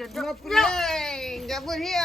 बुढ़िया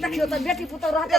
देखियो तो बेटी पुतौ रहते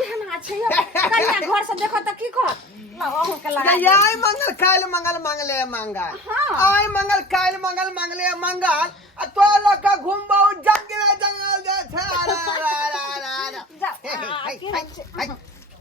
केहन छै यो कन्या घर से देखो त की कह अहू के लगा आई मंगल काल मंगल मंगले मंगल आई मंगल काल मंगल मंगले मंगल तो लोग घूमबो जंगल जंगल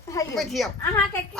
अहाँ के की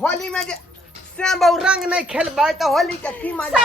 होली में श्याम बहु रंग नहीं खेलबै तो होली के की मजा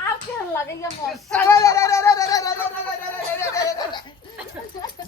आउ केहन लगैया मोर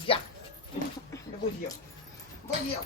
जा बुझियो बुझियो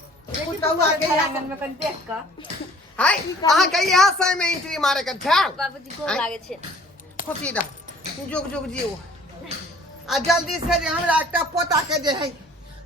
पुतौआ के आंगन में कन देख क हाय अहाँ के यहाँ समय में एंट्री मारे के था बाबूजी गोर लागे छे खुशी रह जुग जुग जियो आ जल्दी से जे हमरा एकटा पोता के जे है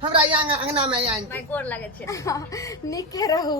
हमरा अंगना में आइन भाई गोर लागे छे निके रहू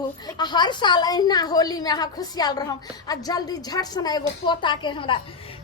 हर साल एहना होली में अहाँ खुशियाल रहम आ जल्दी झट से एगो पोता के हमरा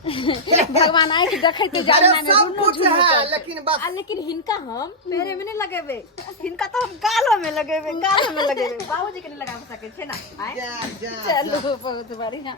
भगवान आए के देखै के जाना में सब कुछ है लेकिन बस लेकिन हिनका हम पेरे में नहीं लगेबे हिनका तो हम गालो में लगेबे बाबूजी के नहीं लगा सके छे ना चलो बहुत बढ़िया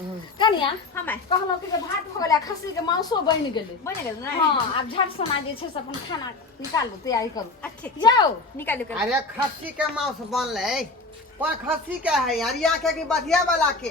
कनिया हमें कहलो कि भात हो गेलै खस्सी के मांसो बनि गेलै ना हां अब झट सना जे छै से अपन खाना निकालू तैयारी करू ठीक जाओ निकालू अरे खस्सी के मांस बनले पर खस्सी के है हरिया के कि बधिया वाला के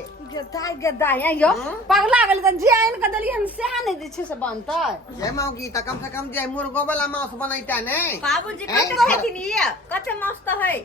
गदाई आइयो पगला गेल त जे आइन के देली हम सेहा नहीं जे छै से बनतै जे मौगी त कम से कम जे मुर्गो वाला मांस बनैता ने बाबूजी कते कहथिन ये कते मांस त है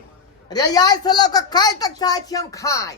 रे यार से लोग खाय तक चाहे छी हम खाय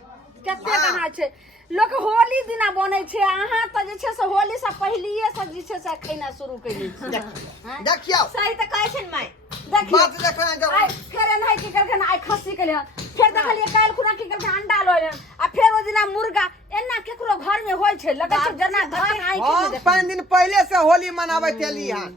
कते कहाँ छै लोग होली दिना बनै छै अहाँ त जे छै से होली से पहिलिए से जे छै से खैना शुरू कैली छी देखियो सही त कहै छै माय देखियो बात देखना जब फेर नहीं की करखन आई खस्सी के लिए फिर देखलिए काल खुना की करखन अंडा लय आ फिर ओ दिना मुर्गा एना केकरो घर में होय छै लगै छै जना धान आई के 5 दिन पहले से होली मनाबै तेली हन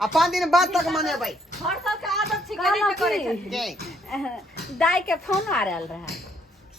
आ 5 दिन बाद तक मनेबै हर साल के आदत छै करे छै दाई के फोन आ रहल रहा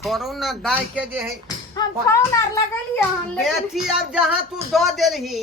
छोड़ू ना दाई के जे है हम फोन आर लगलिए हन बेटी अब जहां तू दो देलही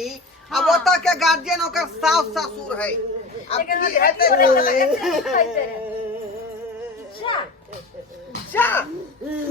अब ओता के गार्जियन ओकर सास ससुर है अब की हेतै जा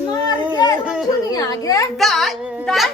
मार गे छुनिया गे दाई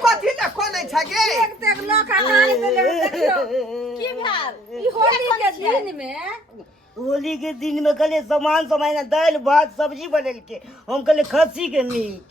कथि ले कोनै छ गे एक तक लोक आनी देले देखियो की भेल ई होली के दिन में होली के दिन में कले सामान समाना दाल भात सब्जी बनल के हम कले खस्सी के मीट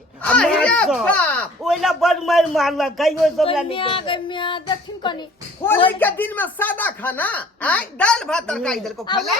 ओला बड़ मार मारला कहियो सब ला मिया दक्षिण कनी होली के दिन में सादा खाना आय दाल भात तरकारी दल को खला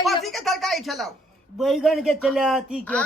कथि के तरकारी छलौ बैगन के चले आती के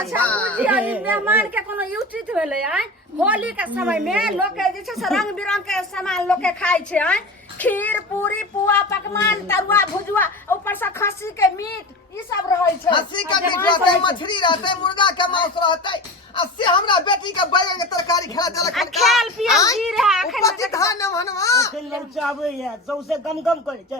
अच्छा बुझिया मेहमान के कोनो उचित भेलै आय होली के समय में लोग के जे छै से रंग बिरंग के सामान लोग के खाय छै आय खीर पूरी पुआ पकवान तरुआ भुजुआ ऊपर से खस्सी के मीट ई सब रहै छै खस्सी के मीट रहतै मछली रहतै मुर्गा के मांस रहतै आ से हमरा बेटी के बैगन के तरकारी खिला देलक खाल पिया जी रहा अखन धान मनवा अखन लोग चाहबे है सबसे कम करे छै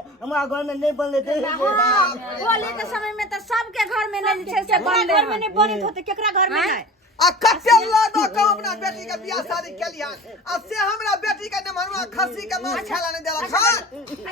हमरा घर में नहीं बनले होली के समय में त सबके घर में नहीं छै से बनले घर में नहीं बनत होते केकरा घर में नहीं आ कते लादो के अपना बेटी के बियाह शादी केलियन आ से हमरा बेटी के नमहरवा खस्सी के मांस खाला नहीं देलक अच्छा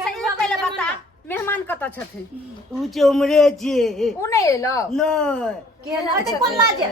ई पहले बता मेहमान कत छथिन उ चोमरे छिए उ नहीं एलो नहीं के कोन लाजे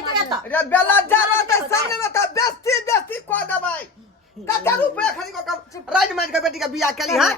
तो एत रे बेला जरा त सामने में त बेस्ती को दबाई कते रुपया खरी को राजमान के बेटी के बियाह केली हां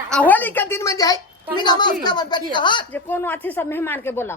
आ होली के दिन में जे है बिना मांस के मन बेटी के हां जे कोनो अथी सब मेहमान के बोला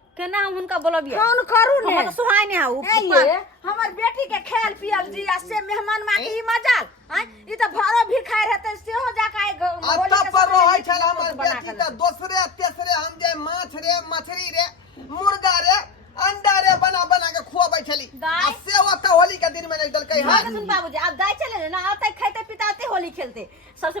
केना हम उनका बोलबिए फोन करू ने हम तो सुहाय ने आउ ये हमर बेटी के खेल पियल जी आ से मेहमान मा की मजाल हैं ई त भरो भी खाय रहते सेहो जाका होली के पर रहै छल हमर बेटी त दोसरे तेसरे हम जे माछ रे मछली रे मुर्गा रे अंडा रे बना के खुआबै छली आ से ओत होली के दिन में नहीं दलकै हां सुन बाबूजी अब दाई चले ना आते खाते पिताते होली खेलते सबसे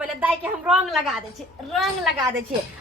पहले दाई के हम रंग लगा दे छी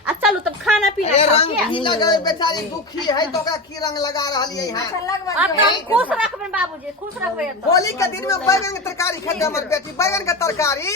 आ चलू तब खाना पीना ए रंग की लगावे बेचारी दुखी है तो का की रंग लगा रहलिए हां अच्छा लगवा अब हम खुश रखबे बाबूजी खुश रखबे होली के दिन में बैगन के तरकारी खाते हमर बेटी बैगन के तरकारी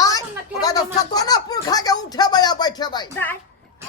आय ओका तो सतोना पुरखा के उठेबै आ बैठेबै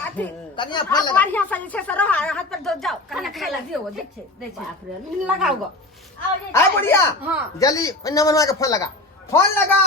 आती तनिया फल लगा बढ़िया से जे छै से रह हाथ पर दो जाओ खाना खाइला दियो दे छै बाप रे लगाओ गो आ बुढ़िया हां जल्दी नमनवा के फोन लगा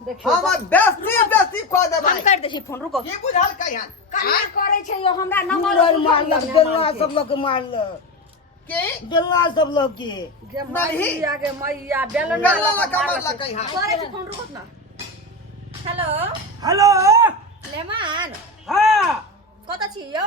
देखियो हम बेस्ती को देबै हम कर दे दे छी फोन रुको की बुझल कहियन कन्या करे छै यो हमरा नंबर मारलक बेलना सब लोग के मारलक के बेलना सब लोग के मैया गे मैया बेलना बेलना का मारला कहियन करे छी फोन रुको ना हेलो हेलो लेमान हाँ कत छी यो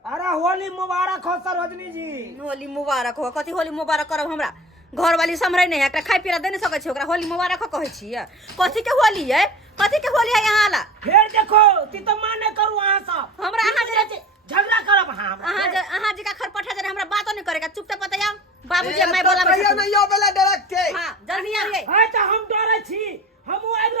अरे होली मुबारक हो सरोजनी जी होली मुबारक हो कथी होली मुबारक करब हमरा घर वाली समरे नहीं एकटा खाइ पीरा दे नहीं सकै छै ओकरा होली मुबारक कहै छियै कथी के होली है कथी के होली है यहाँ ला फिर देखो ती तो माने करू अहाँ सब हमरा अहाँ जे झगड़ा करब हम अहाँ जी का खर पठा दे हमरा बातो नहीं करेगा चुपचाप बताया बाबूजी मैं बोला कहियो नहीं यो बेला डायरेक्ट के हां जल्दी आइए है त हम डरे छी हमहु आबि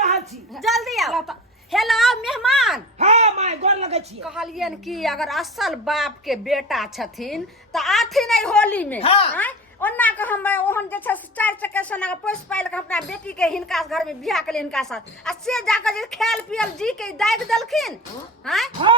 रहल छी जल्दी आओ हेलो मेहमान हां माय गोर लगे छी कहलियन कि अगर असल बाप के बेटा छथिन त आथी नहीं होली में हाँ। हैं? ओना के हम ओहन जे छै से 4 चक्के सोना के पोस पाइल के अपना बेटी के हिनका घर में बियाह के हिनका साथ आ से जाकर जे खेल पियल जी के दाग देलखिन हैं है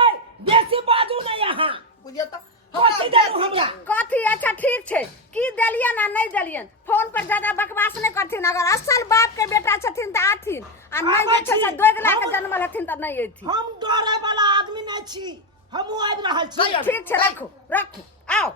बेसी बाजू नहीं यहाँ बुझियो त कथी देलू हमरा कथी अच्छा ठीक छै की देलियन आ नहीं देलियन फोन पर ज्यादा बकवास नहीं करथिन अगर असल बाप के बेटा छथिन त आथिन आ नहीं जे छै से दोगला के जन्मल हथिन त नहीं अथिन हम डरे वाला आदमी नहीं छी हमहु आबि रहल छी ठीक छै राखू राखू आओ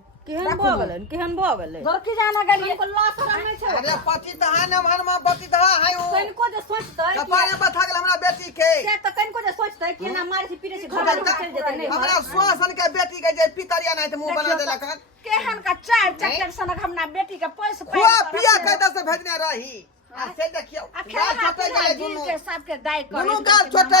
केहन भ गेलै दरकी जाना गेलिए को लॉस नहीं छै अरे पति त है न भरमा पति त है ओ कनको जे सोचतै कपारे बथा गेल हमरा बेटी के से त कनको जे सोचतै कि ना मार से पीरे से घर वाली चल जेतै नहीं हमरा सुहासन के बेटी के जे पितरिया नहीं त मुंह बना देलक हन केहन का 4 चक्कर सनक हमरा बेटी के पैस हुआ पिया कैदा से भेजने रही आ से देखियो गाल छोटे गेलै दुनु के सबके दाय कर दुनु गाल छोटे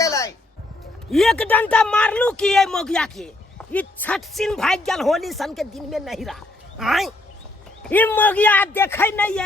गेलै एक डंडा मारलू की ये मोगिया के ये छटसिन भाग गल होली सन के दिन में नहीं रहा आई ये मोगिया देखे नहीं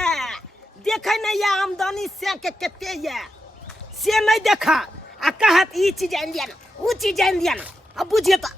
है आमदनी से के केते है से नहीं देखा आ कहत ई चीज आन दिया ना वो चीज आन दिया ना अब बुझिए तो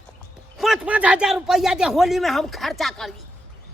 5,000 रुपया जे होली में हम खर्चा करी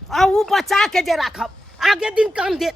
और वो बचा के जे रखब आगे दिन काम दे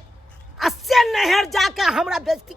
आ से नहर जाके हमरा बेइज्जती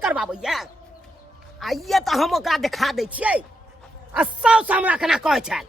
करवाबैया आ ये तो हम ओकरा दिखा दै छियै आ सब से हमरा केना कहै छै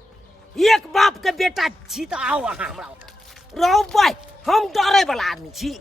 एक बाप के बेटा छी तो आओ अहाँ हमरा ओतऽ रहबै हम डरै वाला आदमी छी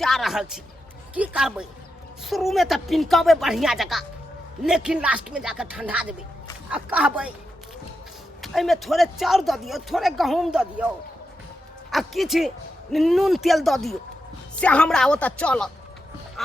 जा रहल छी की करबै शुरू में तो पिनकबै बढ़िया जगह लेकिन लास्ट में जाकर ठंडा देबै आ कहबै एहिमे थोड़े चाउर दऽ दियौ थोड़े गहूम दऽ दियौ आ किछु नून तेल दऽ दियौ से हमरा ओतऽ चलत आ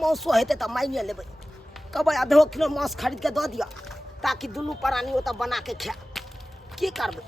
मौसो हेतै तऽ मानिए लेबै कहबै आधो किलो मांस खरीद के दऽ दिअ ताकि दुनू प्राणी ओतऽ बना के खाय की करबै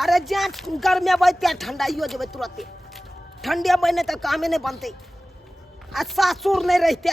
अरे जे गरमेबै त्या ठंडाइयो जेबै तुरंते ठंडेबै नहि तऽ कामे नहि बनतै आ सासुर नहीं रहते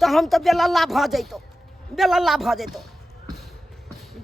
तो हम तो बेलल्ला भ जैतो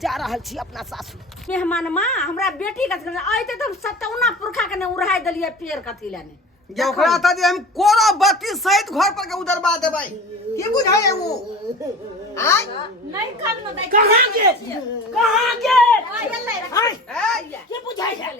जा रहल छी अपना सासुर मेहमान माँ हमरा बेटी के आइते तो 57 पुरखा के ने उड़ाई देलिए पेड़ कथी लेने जे ओकरा त जे हम कोरा बत्ती सहित घर पर के उधरबा देबै की बुझाय उ आय नहीं कर न दे कहां गे आय के बुझाय है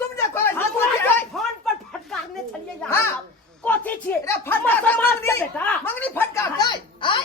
तुम जे करे छी बुझाय फोन पर फटकारने छलिए हां यहाँ कथी छियै रे फटकार बेटा मंगनी फटकार दे आय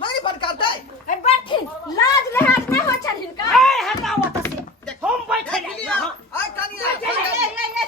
मंगनी फटकार दे ए बैठी लाज लिहाज नहीं हो छल हिनका ए हटाओ ओतऽ से हम बैठे यहाँ आय कनिया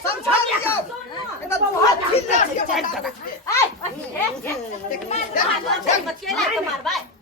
समझा दियो एना बहुत चिल्ला के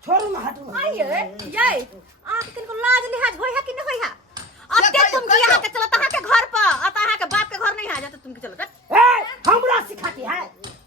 छोड़ू ना हटू ना आप किनको लाज लिहाज होय है कि नहीं होय है अब के तुम के यहाँ के चलो तहां के घर पर अब तहां के बाप के घर नहीं आ जाते तुम के चलो ए हमरा सिखाती है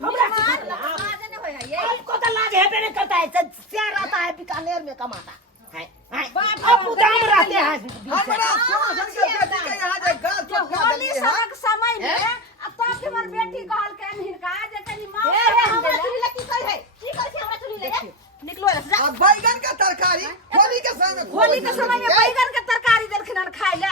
हमरा सिखाती है लाज नहीं होय है ये आपको तो लाज है नहीं करता है शेर आता है बीकानेर में कमाता है आप उदाम रहते हैं हमरा सुहासन के बेटी के यहाँ जे गाल चटका होली देलिए सबक समय में अब तब के हमर बेटी कहल के हिनका जे कनी मां हमरा चुली लगी कह है की कर छी हमरा चुली लगे निकलो ऐसे जा अब बैगन का तरकारी होली के समय में होली के समय में बैगन के तरकारी देलखिन हन खाय ले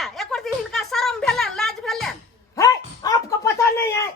एक दिन हिनका शर्म भेलन लाज भेलन है आपको पता नहीं है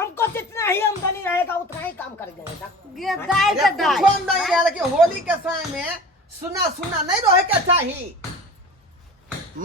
हमको जितना ही आमदनी रहेगा उतना ही काम करेंगे बेटा गे दाय ये के दाय कुछो नहीं है कि होली के समय में सुना नहीं रहे के चाहिए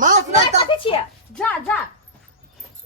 मांस ना नहीं कथि छियै जा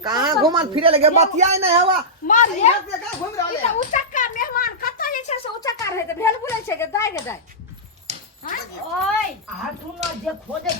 कहाँ घुमल फिरे लगे बतियाई नहीं हवा मार ले इधर से कहाँ घूम रहले ई त उचक्का मेहमान कतऽ जे छै से उचक्का रहै त भेल बुलै छै के दाय ओए आ तू ना जे खोजे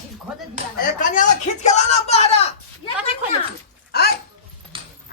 दिया ए कन्या खींच के लाना बहरा कथि खोले छी आई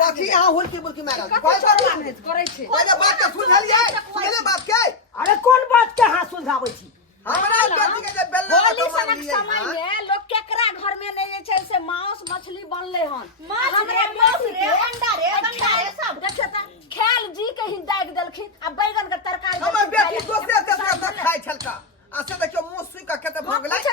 कथी यहाँ हुलकी बुलकी मारल कतऽ छोड़ला नहीं करे छै पहले बात के सुन लिया सुनले बात के अरे कौन बात के हाँ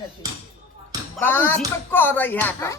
छथिन बाबूजी बात कर रही है का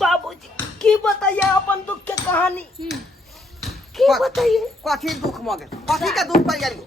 बाबूजी की बताइए अपन दुख के कहानी की बताइए कथी दुख मगे कथी के दुख पड़ गेलियो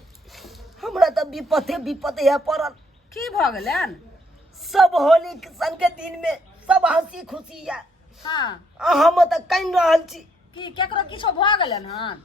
हमरा तो विपते है पड़ल की भ गेलन सब होली सन के दिन में सब हंसी खुशी है हां हम तो कहीं रहल छी की केकरो किछो भ गेलन हन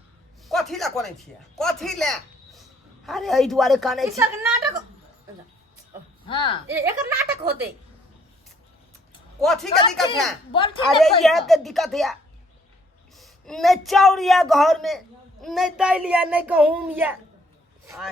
कथी ला कोने छिए कथी ले अरे एहि दुआरे काने छी इसर नाटक हां एकर नाटक होते कथी के दिक्कत है बोलती अरे यह के दिक्कत है न चाउर या घर में न दाल या न गहूम या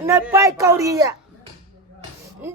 न पाई कौड़ी या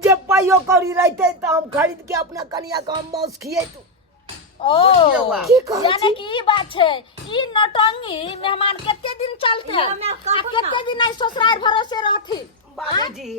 जब पाइयो कौड़ी रहते तो हम खरीद के अपना कनिया का हम मौस खिए तू बुझियौ बा। की कहै यानी छी कि ई बात छै ई नटंगी मेहमान केते दिन चलते आ केते दिन आई ससुराल भरोसे रहथि बाबूजी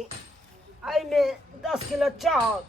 आई में 10 किलो चाउर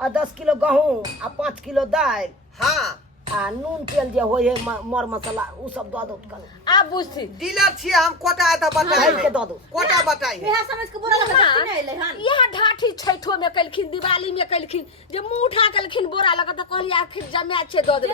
आ 10 किलो गहूम आ 5 किलो दाल हां आ नून तेल जे होय है मर मसाला उ सब दो दो कल आप बुझथि डीलर छिए हम कोटा है तो ढाई के बताइए दो दो कोटा बताइए इहे समझ के बोरा लगा नहीं अइले हन इहे ढाठी छैठो में कलखिन दिवाली में कलखिन जे मुंह उठा कलखिन बोरा लगा त कहली आखिर जमा छे दो दे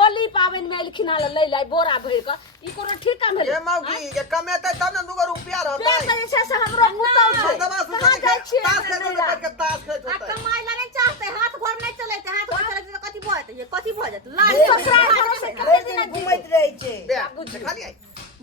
होली पावन में अइलखिन आ ले लाई बोरा भर के ई कोनो ठीक काम भेलै ये मौगी ये कमेते तब न दुगो रुपया रहता पे करे छै से हमरो पुतौ छै दवा से कहाँ जाइ छियै ताश खेलते तो बैठ के ताश खेलते आ होता है कमाई ला नहीं चाहते हाथ घर नहीं चलेते हाथ घर चलेते तो कथी भत ये कथी भ जात ला भरि ससुराल भरोसे कते दिन दिन घुमैत रहै छै बे खाली आई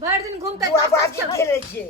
भर दिन घूमते बुआ बाजी खेलै छै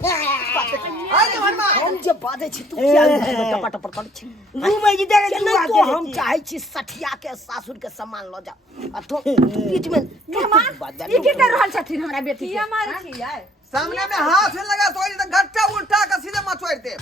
अरे हनुमा हम जे बाजै छी तू किया टपा टपा करै छी घुमै जी देखे बुआ के हम चाहै छी सठिया के सासुर के सम्मान ल जा आ तो बीच में मेहमान ई की कर रहल छथिन हमरा बेटी के हमार छियै सामने में हाथ से लगा तो ये घट्टा उल्टा के सीधे मचोड़ दे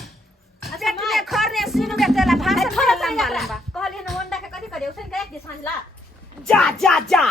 अच्छा किने खरने सुन बेटेला भाषण कर लंबा लंबा कहली न होंडा के कथी करे उसन के सांझला जा जा जा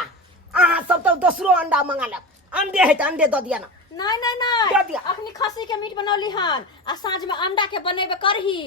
अहाँ सब तो दोसरो अंडा मंगा ले अंडे है तो अंडे दो दिया ना नहीं नहीं दे नहीं दिया। अखनी खस्सी के मीट बनौली हन आ साँझ में अंडा के बनेबे करही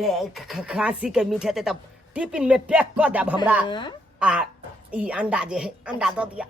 वे खांसी के मीठ हेतै तब टिफिन में पैक कर देब हमरा आ ई अंडा जे है अंडा दो दिया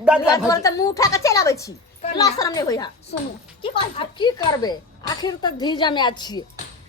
दो दिया तोर त मुंह उठा के चल आबै छी ला शरम नहीं होई हा सुनू की कहै छी अब की करबे आखिर तक धीजा में छियै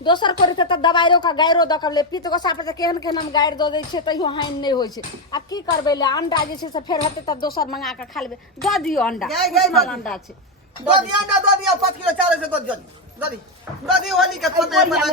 दोसर करे त दवाइरो का गायरो द के ले पित गोसा पर केहन केहन हम गायर दो दै छै तइयो हानि नहीं होय छै अब की करबे ले अंडा जे छै से फेर हेतै त दोसर मंगा के खा लेबे द दियो अंडा गई, गई, उसमें गई। अंडा छै दो दिया ना दो दिया 5 किलो चावल से दो दी होली के समय बना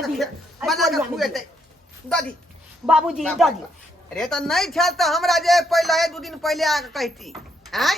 के खुएते दो दी बाबूजी दो दिया अरे तो नहीं छल तो हमरा जे पहले 2 दिन पहले आके कहती हैं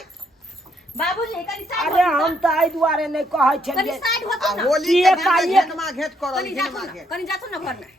बाबूजी कनी साइड अरे हम तो आई दुआरे नहीं कहै कनी छलिए साइड आ होतो ना होली के एक दिन आ में एक- घेनमा घेट करल कनी घेनमा जातो ना घेट कनी जातो ना घर में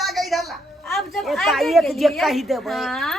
लागे इधर ला अब जब एक आगे एक जे गेलिए, कहि देबै। हाँ,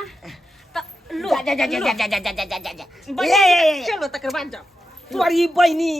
त लो जा जा जा जा जा जा जा जा जा जा बढ़िया, ए चलो तकर बाद जाओ तोरी बहिनी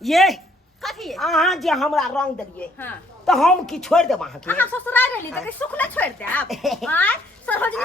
ये कथी है अहाँ जे हमरा रंग देलिए हाँ तो हम की छोड़ देब अहाँ के अहाँ ससुराल रहली त सुख न छोड़ दे आप हां सरहोजी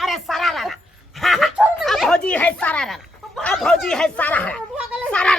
अरे सारा भौजी है सारा भौजी है सारा सारा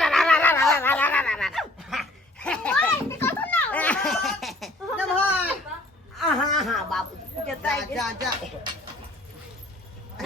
हाँ बाबू जा जा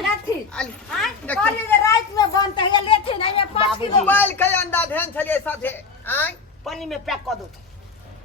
नथी आली हां कहली जे रात में बनत है लेथिन एमे 5 किलो मोबाइल के अंडा धेन छलिए साथे आय पानी में पैक कर दो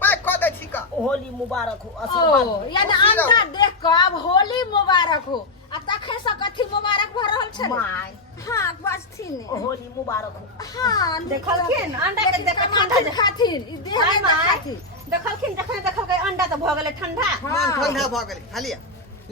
पैक कर दे छी का होली मुबारक हो ओ आशीर्वाद यानी खुशी अंडा रहो। देख के अब होली मुबारक हो आ तखे से कथी मुबारक भ रहल छे माय हां बजथिन होली मुबारक हो हां देखलखिन अंडा के देखलखिन खाथिन ई देह में खाथिन देखलखिन देखलकै अंडा त भ गेलै ठंडा मन ठंडा भ गेल खालिया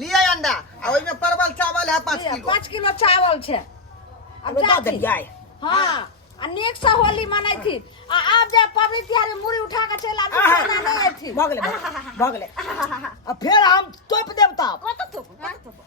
लिया अंडा आ ओइ में परवल चावल है 5 किलो 5 किलो चावल छै अब दो दे जाए हां आ नेक से होली मनैथिन आ आब जे पबनी तिहार में मुड़ी उठा के चल आबे खाना नहीं एथिन भगले अब फिर हम तोप देब तब कत तो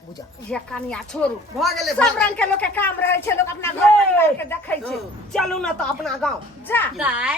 बुझा ये कनिया छोड़ू भ गेले सब रंग के लोग के काम रहे छै लोग अपना घर परिवार के देखै छै चलू ना तो अपना गांव जा गाय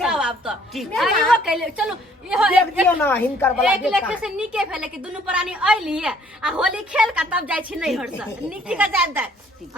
जाओ अब तो ठीक। इहो कहले चलो इहो देख दियो ना हिनकर वाला एक लेखे से निके भेले कि दुनू प्राणी आइली आ होली खेल के तब जाइ छी नैहर से निकी के जात दै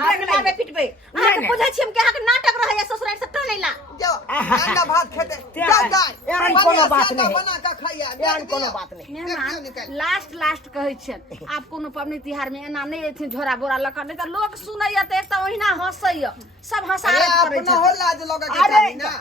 आग मारबे पिटबे अहाँ के बुझै छी हम के अहाँ के नाटक रहैया ससुराल से टनै ला जाओ अंडा भात खेते त्या- जा गाय एहन कोनो बात नहीं। बना के खाइया एहन कोनो बात नहीं मेहमान लास्ट कहै छियन आप कोनो पबनी तिहार में एना नहीं एथिन झोरा बोरा लकर नहीं त लोग सुनैया त एक त ओहिना हंसैया सब हंसाए करे अपना हो लाज लगे के अरे चाही ना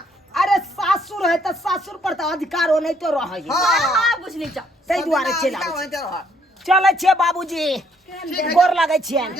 अरे सासुर है तो सासुर पर तो अधिकार हो नहीं तो रह हां बुझली छ तै दुआरे चला चला चले छे बाबूजी गोर लागै छियन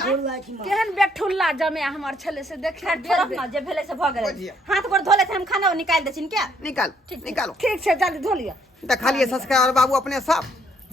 केहन बेठुल्ला जमे हमर छले से देखे छोड़ ना जे भेले से भ गेलै हाथ गोड़ धोले थे हम खाना निकाल देछिन क्या निकालो ठीक छै जल्दी धो लिया देखा लिए सब्सक्राइबर बाबू अपने सब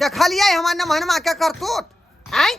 देखा लिए हमार नमहनमा के करतूत आई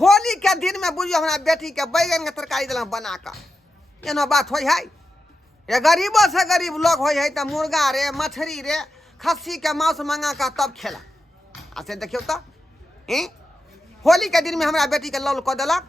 होली के दिन में बुझियो हमरा बेटी के बैगन के तरकारी देला बना के एना बात होय है ये गरीबों से गरीब लोग होय है त मुर्गा रे मछली रे खस्सी के मांस मंगा के तब खेला आ से देखियो त होली के दिन में हमरा बेटी के लौल क देलक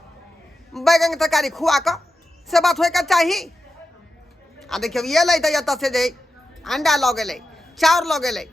बैगन के तरकारी खुआ के से बात होय के चाही आ देखियो ये ले दै त से दे अंडा ल गेलै चाउर ल गेलै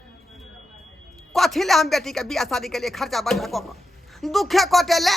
कथी ले हम बेटी के बियाह शादी के लिए खर्चा बढ़ा क दुखे कटे ले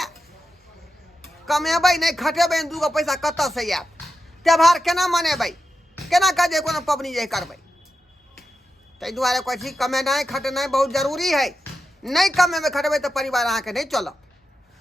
कमेबै नहीं खटेबै दूगो पैसा कत से आयत त्योहार केना मनेबै केना काजे कोनो पबनी जे करबै तै दुआरे कहै छी कमेनाइ खटेनाइ बहुत जरूरी है नहीं कमेबै खटेबै तऽ परिवार अहाँ के नहीं चलत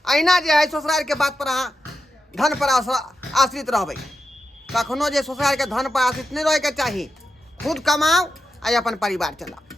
अहिना जे है ससुराल के बात पर अहाँ धन पर आश्रित रहबै कखनो जे ससुराल के धन पर आश्रित नहीं रहे के चाही खुद कमाओ आ अपन परिवार चलाओ